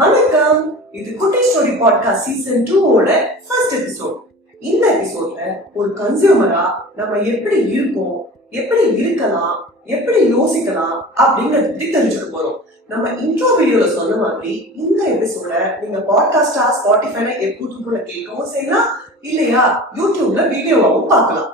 வணக்கம், இது குட்டி ஸ்டோரி பாட்காஸ்ட் சீசன் 2 ஓட ஃபர்ஸ்ட் எபிசோட். இந்த எபிசோட்ல ஒரு கன்சியூமரா நம்ம எப்படி இருக்கோம், எப்படி இருக்கலாம், எப்படி யோசிக்கலாம் அப்படிங்கறத பத்தி தெரிஞ்சுக்க போறோம். நம்ம இன்ட்ரோ வீடியோல சொன்ன மாதிரி இந்த எபிசோட நீங்க பாட்காஸ்டா ஸ்பாட்டிஃபைல எப்போதும் போல கேட்கவும் செய்யலாம், இல்லையா யூடியூப்ல வீடியோவாவும் பார்க்கலாம்.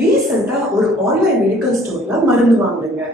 ரீசெண்டா ஒரு ஆன்லைன் மெடிக்கல் ஸ்டோர்ல மருந்து வாங்குறீங்க.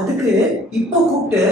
அதுக்கு இப்ப கூப்பிட்டு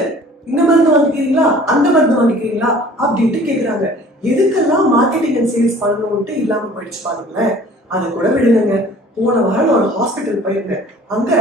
இந்த மருந்து வாங்கிக்கிறீங்களா, அந்த மருந்து வாங்கிக்கிறீங்களா அப்படின்ட்டு கேக்குறாங்க. எதுக்கெல்லாம் மார்க்கெட்டிங் அண்ட் சேல்ஸ் பண்ணணும்ட்டு இல்லாம போயிடுச்சு பாருங்களேன். அதை கூட விடுங்க. போன வாரம் நான் ஒரு ஹாஸ்பிட்டல் போயிருந்தேன். அங்க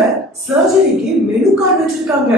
சர்ஜரிக்கு மெனு கார்டு வச்சிருக்காங்க.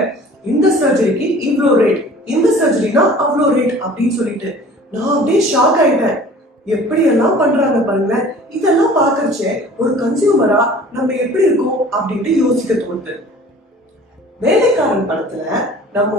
இந்த சர்ஜரிக்கு இவ்வளோ ரேட், இந்த சர்ஜரினா அவ்வளோ ரேட் அப்படின்னு சொல்லிட்டு நான் அப்படியே ஷாக் ஆயிட்டேன். எப்படி எல்லாம் பண்றாங்க பாருங்களேன். இதெல்லாம் பாக்குறச்சே ஒரு கன்சியூமரா நம்ம எப்படி இருக்கோம் அப்படின்ட்டு யோசிக்க தோணுது. வேலைக்காரன் படத்துல நம்ம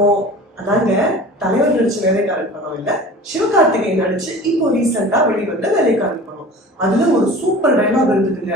அதாங்க தலைவர் நடிச்ச வேலைக்காரன் படம் இல்ல, சிவகார்த்திகேயன் நடிச்சு இப்போ ரீசெண்டா வெளிவந்த வேலைக்காரன் படம். அதுல ஒரு சூப்பர் டயலாக் இருந்ததுங்க.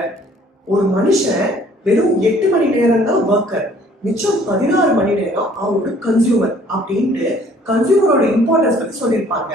ஒரு மனுஷன் வெறும் 8 மணி நேரம் தான் ஒர்க்கர், மிச்சம் 16 மணி நேரம் அவரோட கன்சியூமர் அப்படின்ட்டு கன்சியூமரோட இம்பார்ட்டன்ஸ் பத்தி சொல்லியிருப்பாங்க.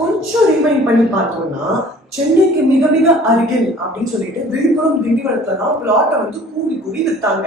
கொஞ்சம் ரிமைண்ட் பண்ணி பார்த்தோம்னா, சென்னைக்கு மிக மிக அருகில் அப்படின்னு சொல்லிட்டு விழுப்புரம் திண்டிவனத்துல தான் பிளாட்டை வந்து கூவி கூவி வித்தாங்க.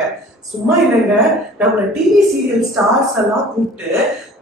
சும்மா இல்லைங்க, நம்மள டிவி சீரியல் ஸ்டார்ஸ் எல்லாம் கூப்பிட்டு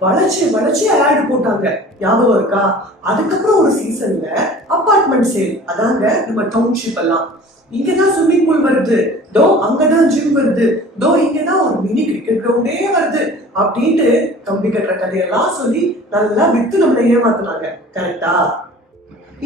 வளைச்சு ஆட் போட்டாங்க. ஞாபகம் இருக்கா? அதுக்கப்புறம் ஒரு சீசன்ல அபார்ட்மெண்ட் சேல், அதாங்க நம்ம டவுன்ஷிப் எல்லாம். இங்கதான் ஸ்விம்மிங் பூல் வருது, தோ அங்கதான் ஜிம் வருது, தோ இங்கதான் ஒரு மினி கிரிக்கெட் கிரவுண்டே வருது அப்படின்ட்டு கம்பி கட்டுற கதையெல்லாம் சொல்லி நல்லா வித்து நம்மள ஏமாத்துனாங்க. கரெக்டா?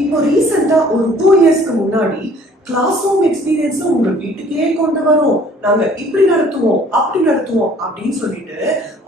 இப்போ ரீசெண்டா ஒரு 2 இயர்ஸ்க்கு முன்னாடி கிளாஸ் ரூம் எக்ஸ்பீரியன்ஸ் உங்க வீட்டுக்கே கொண்டு வரோம், நாங்க இப்படி நடத்துவோம் அப்படி நடத்துவோம் அப்படின்னு சொல்லிட்டு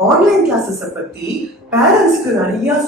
ஆன்லைன் கிளாஸஸ் பத்தி பேரண்ட்ஸ்க்கு நிறைய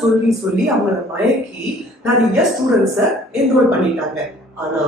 சொல்லி அவங்கள மயக்கி நிறைய ஸ்டூடெண்ட்ஸ என்ரோல் பண்ணிட்டாங்க. ஆனா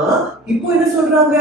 இப்போ என்ன சொல்றாங்க,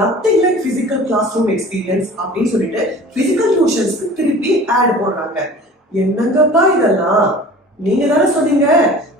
nothing like physical classroom experience அப்படின்னு சொல்லிட்டு பிசிக்கல் டியூஷன்ஸ்க்கு திருப்பி ஆட் போடுறாங்க. என்னங்கப்பா இதெல்லாம்? நீங்க தானே சொன்னீங்க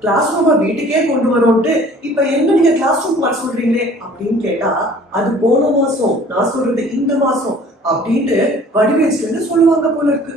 கிளாஸ் ரூம் வீட்டுக்கே கொண்டு வரோம்ட்டு, இப்ப என்ன நீங்க கிளாஸ் ரூம் வர சொல்றீங்களே அப்படின்னு கேட்டா, அது போன மாசம், நான் சொல்றது இந்த மாசம் அப்படின்ட்டு வடிவேல் சொல்லுவாங்க போல இருக்கு.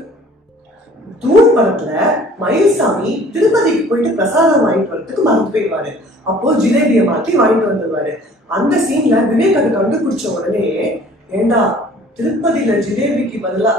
தூள் படத்துல மயில்சாமி திருப்பதிக்கு போயிட்டு பிரசாதம் வாங்கிட்டு வரதுக்கு மறந்து போயிடுவாரு. அப்போ ஜிலேபியை மாத்தி வாங்கிட்டு வந்துருவாரு. அந்த சீன்ல விவேக் அதை கண்டுபிடிச்ச உடனே, ஏண்டா திருப்பதியில ஜிலேபிக்கு பதிலா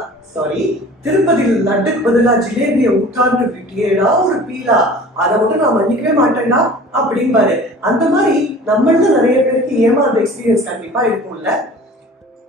திருப்பதியில லட்டுக்கு பதிலா ஜிலேபியை உட்கார்ந்து விட்டியேடா ஒரு பீலா, அதை மட்டும் நான் மன்னிக்கவே மாட்டேன்டா அப்படின்பாரு. அந்த மாதிரி நம்மள நிறைய பேருக்கு ஏமாந்த எக்ஸ்பீரியன்ஸ் கண்டிப்பா இருக்கும்ல.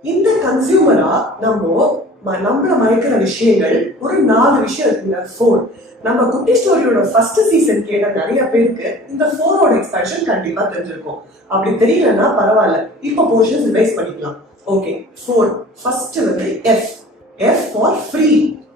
இந்த கன்சியூமரா நம்மள மயக்கிற விஷயங்கள் ஒரு 4 விஷயம் இருக்குங்க. 4. நம்ம குட்டி ஸ்டோரியோட ஃபர்ஸ்ட் சீசன் கேட்ட நிறைய பேருக்கு இந்த 4ஓட எக்ஸ்பேன்ஷன் கண்டிப்பா தெரிஞ்சிருக்கும். அப்படி தெரியலன்னா பரவாயில்ல, இப்ப போர்ஷன்ஸ் ரிவைஸ் பண்ணிக்கலாம். ஓகே, 4. ஃபர்ஸ்ட் வந்து F ஃபார் ஃப்ரீ.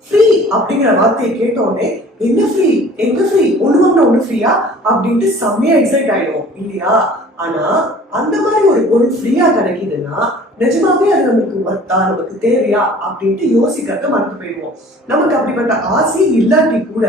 ஃப்ரீ அப்படிங்கிற வார்த்தையை கேட்டோடனே, என்ன ஃப்ரீ, எங்க ஃப்ரீ, ஒண்ணு ஃப்ரீயா அப்படின்ட்டு செம்மையா எக்ஸைட் ஆயிடும் இல்லையா? ஆனா அந்த மாதிரி ஒரு பொருள் ஃப்ரீயா கிடைக்குதுன்னா நிஜமாவே அது நமக்கு வர்த்தா, நமக்கு தேவையா அப்படின்ட்டு யோசிக்கிறத மறந்து போயிடுவோம். நமக்கு அப்படிப்பட்ட ஆசை இல்லாட்டி கூட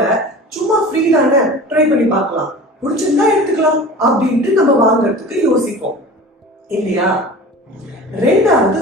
சும்மா ஃப்ரீ தானே, ட்ரை பண்ணி பார்க்கலாம், பிடிச்சிருந்தா எடுத்துக்கலாம் அப்படின்ட்டு நம்ம வாங்குறதுக்கு யோசிப்போம் இல்லையா? 2வது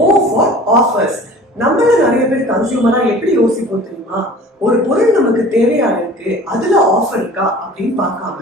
O ஃபார் ஆஃபர்ஸ். நம்மள நிறைய பேர் கன்சியூமரா எப்படி யோசிப்போம் தெரியுமா? ஒரு பொருள் நமக்கு தேவையா இருக்கு, அதுல ஆஃபர் இருக்கா அப்படின்னு பார்க்காம,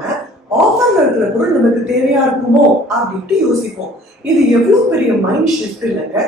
ஆஃபர்ல இருக்கிற பொருள் நமக்கு தேவையா இருக்குமோ அப்படின்ட்டு யோசிப்போம். இது எவ்வளவு பெரிய மைண்ட் ஷிஃப்ட் இல்லைங்க.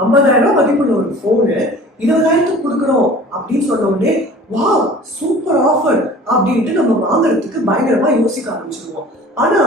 50,000 மதிப்புள்ள ஒரு போனு 20,000 கொடுக்குறோம் அப்படின்னு சொன்ன உடனே, வாவ் சூப்பர் ஆஃபர் அப்படின்ட்டு நம்ம வாங்குறதுக்கு பயங்கரமா யோசிக்க ஆரம்பிச்சிருவோம். ஆனா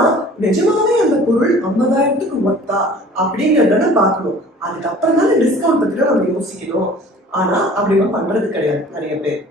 நிஜமாவே அந்த பொருள் 50,000 ஒத்தா அப்படிங்கறத பார்க்கணும். அதுக்கப்புறம் தானே டிஸ்கவுண்ட் பத்தி நம்ம யோசிக்கணும். ஆனா அப்படி பண்றது கிடையாது நிறைய பேர்.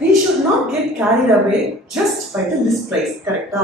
We should not get carried away just by the list price. கரெக்டா?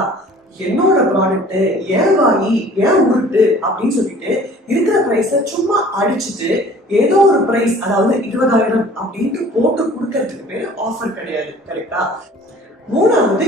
என்னோட ப்ராடக்ட், ஏன் வாங்கி ஏன் உருட்டு அப்படின்னு சொல்லிட்டு இருக்கிற பிரைஸ சும்மா அடிச்சுட்டு ஏதோ ஒரு பிரைஸ், அதாவது 20,000 அப்படின்ட்டு போட்டு கொடுக்கறதுக்கு பேரு ஆஃபர் கிடையாது. கரெக்டா? 3வது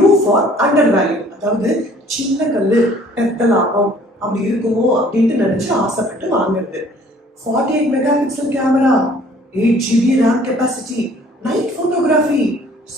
U ஃபார் அண்டர் வேல்யூ. அதாவது சின்ன கல்லு பெத்த லாபம் அப்படி இருக்குமோ அப்படின்ட்டு நினைச்சு ஆசைப்பட்டு வாங்குறது. 48 megapixel camera, 8 GB RAM capacity, night photography,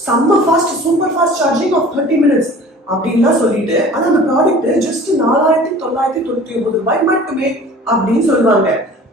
செம்ம fast super fast charging of 30 minutes அப்படின்லாம் சொல்லிட்டு, ஆனா அந்த ப்ராடக்ட் ஜஸ்ட் 4,999 ரூபாய் மட்டுமே அப்படின்னு சொல்லுவாங்க.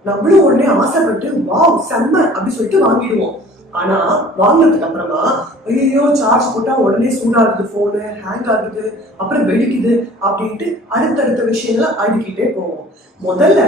நம்மளும் உடனே ஆசைப்பட்டு வாவ் செம்ம அப்படி சொல்லிட்டு வாங்கிடுவோம். ஆனா வாங்கினதுக்கு அப்புறமா ஐயோ சார்ஜ் போட்டா உடனே சூடாகுது, போனு ஹேங் ஆகுது, அப்புறம் வெடிக்குது அப்படின்ட்டு அடுத்தடுத்த விஷயங்களை அடுக்கிட்டே போவோம். முதல்ல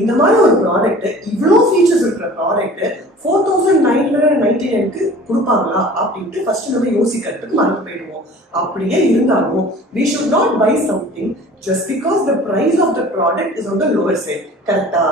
இந்த மாதிரி ஒரு ப்ராடக்ட், இவ்வளோ ஃபீச்சர்ஸ் இருக்கிற ப்ராடக்ட் 4999க்கு கொடுப்பாங்களா அப்படின்ட்டு ஃபர்ஸ்ட் நம்ம யோசிக்கிறதுக்கு மறந்து போயிடுவோம். அப்படியே இருந்தாலும் we should not buy something just because the price of the product is on the lower side. கரெக்டா?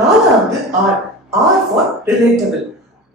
நாலாவது R for relatable.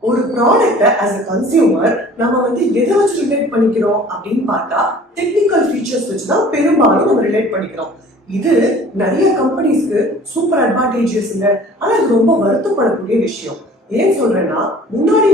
ஒரு ப்ராடக்ட ஆஸ் அ கன்சியூமர் நம்ம எதை வச்சு ரிலேட் பண்ணிக்கிறோம் அப்படின்னு பார்த்தா டெக்னிக்கல் ஃபீச்சர்ஸ் வச்சுதான் பெரும்பாலும் நம்ம ரிலேட் பண்ணிக்கிறோம். இது நிறைய கம்பெனிஸ்க்கு சூப்பர் அட்வான்டேஜஸ்ங்க. ஆனா இது ரொம்ப வருத்தப்படக்கூடிய விஷயம். ஏன் சொல்றேன்னா, முன்னாடி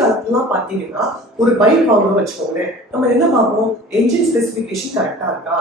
காலத்துலாம் பாத்தீங்கன்னா ஒரு பைக் வாங்கணும் வச்சுக்கோங்க, நம்ம என்ன பார்ப்போம், என்ஜின் ஸ்பெசிபிகேஷன் கரெக்டா இருக்கா,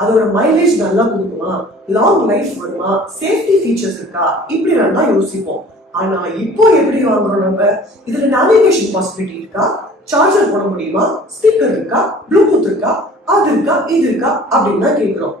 அதோட மைலேஜ் நல்லா கொடுக்குமா, லாங் லைஃப் வருமா, சேஃப்டி ஃபீச்சர்ஸ் இருக்கா, இப்படி நல்லா யோசிப்போம். ஆனா இப்போ எப்படி வாங்குறோம் நம்ம, இதுல நேவிகேஷன் பாசிபிலிட்டி இருக்கா, சார்ஜர் போட முடியுமா, ஸ்பீக்கர் இருக்கா, ப்ளூடூத் இருக்கா, அது இருக்கா, இது இருக்கா அப்படின்னு தான் கேட்கிறோம்.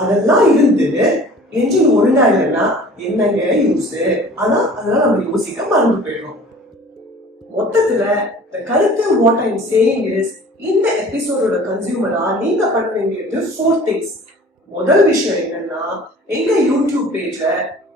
அதெல்லாம் இருந்து என்ஜின் ஒழுங்கா இல்லைன்னா என்னங்க யூஸ், ஆனா அதெல்லாம் நம்ம யோசிக்க மறந்து போயிடுறோம். மொத்தத்துல இந்த கருத்து what I am saying is, இந்த எபிசோடோட கன்சியூமரா நீங்க பண்ண வேண்டியது 4 things. முதல் விஷயம் என்னன்னா, எங்க யூடியூப் பேஜ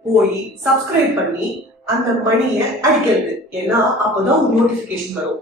போய் சப்ஸ்கிரைப் பண்ணி அந்த மணியை அடிக்கிறது, ஏன்னா அப்பதான் நோட்டிபிகேஷன் வரும்.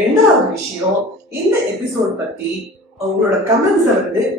ரெண்டாவது விஷயம், இந்த எபிசோட் பத்தி உங்களோட கமெண்ட்ஸ்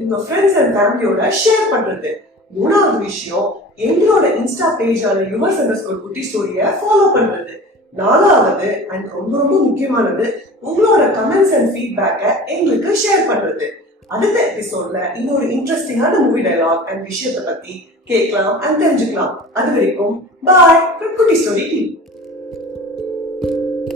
உங்க ஃப்ரெண்ட்ஸ் அண்ட் ஃபேமிலியோட ஷேர் பண்றது. மூணாவது விஷயம், எங்களோட இன்ஸ்டா பேஜான யுவர்ஸ்_குட்டி ஸ்டோரிய ஃபாலோ பண்றது. நாலாவது அண்ட் ரொம்ப ரொம்ப முக்கியமானது, உங்களோட கமெண்ட்ஸ் அண்ட் ஃபீட்பேக்கை எங்களுக்கு ஷேர் பண்றது. அடுத்த எபிசோட்ல இன்னொரு இன்ட்ரெஸ்டிங்கான மூவி டயலாக் அண்ட் விஷயத்தை பத்தி கேட்கலாம் அண்ட் தெரிஞ்சுக்கலாம். அது வரைக்கும் பாய், குட்டி ஸ்டோரி.